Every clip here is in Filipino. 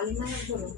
Kalima na gulo.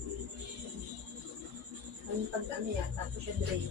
Ang pag ano yan, tapos siya drain.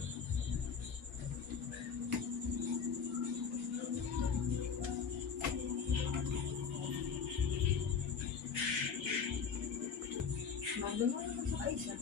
Magano naman sa kaisa.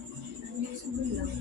Hindi sa lang.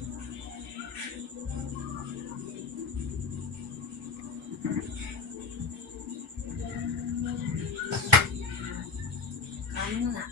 Kano na.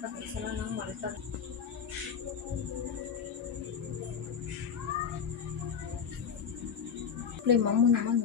Kapag isa lang ng maritan. Play mo naman.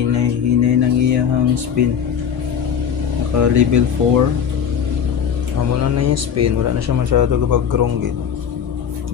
Hinahinay ng iyahang spin. Naka level 4. Amo na yung spin, wala na siya masyado gahagrong gid.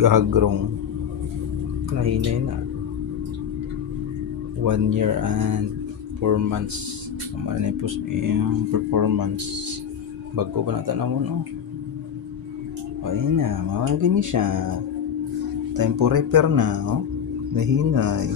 Gahagrong. Nahinay na. 1 year and 4 months. Amo na yung performance. Bago pa natin mo no. Ayun na, mawagin niya siya. Time for repair na, oh. Nahinay.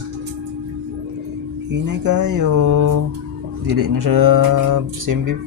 Hinay kayo. Dili na siya same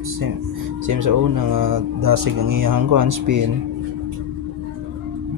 sa una nga dasig ang iyahang kuan spin.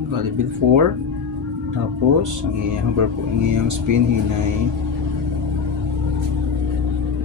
Level 4. Tapos ang iyahang spin hinay.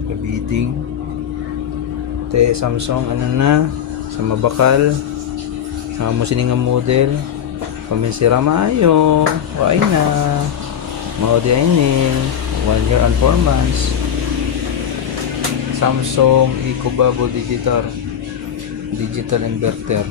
Kabiting. Te Samsung ano na sa mabakal. Sa mo sining nga model. Paminsira maayo. Why na. Mao di inin. 1 year and 4 months. Samsung EcoBabo digital inverter.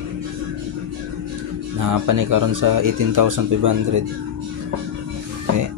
Napanikaron sa 18,500. Okay.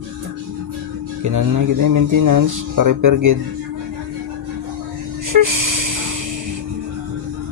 Kinahanglan na kita maintenance, pa-repair gid.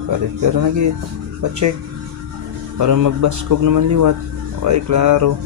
Pa-repair na gid. Pa-check para magbaskog naman liwat. Okay, klaro.